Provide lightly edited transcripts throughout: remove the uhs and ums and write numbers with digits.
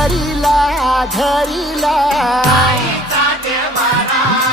धरिला धरिला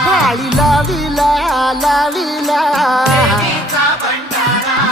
काळी लाविला लाविला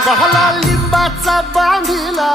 बहला लिंबाचा बांधिला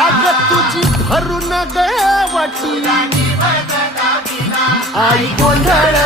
आग तुझी भरून गवटी आई गोंधळ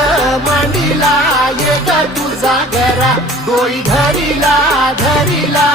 मांडिला ये ग तुझा घरा डोळी धरिला धरिला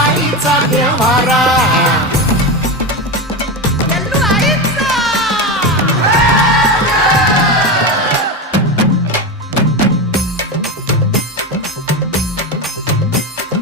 आईचा देवारा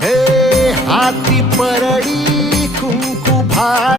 हे हाती परडी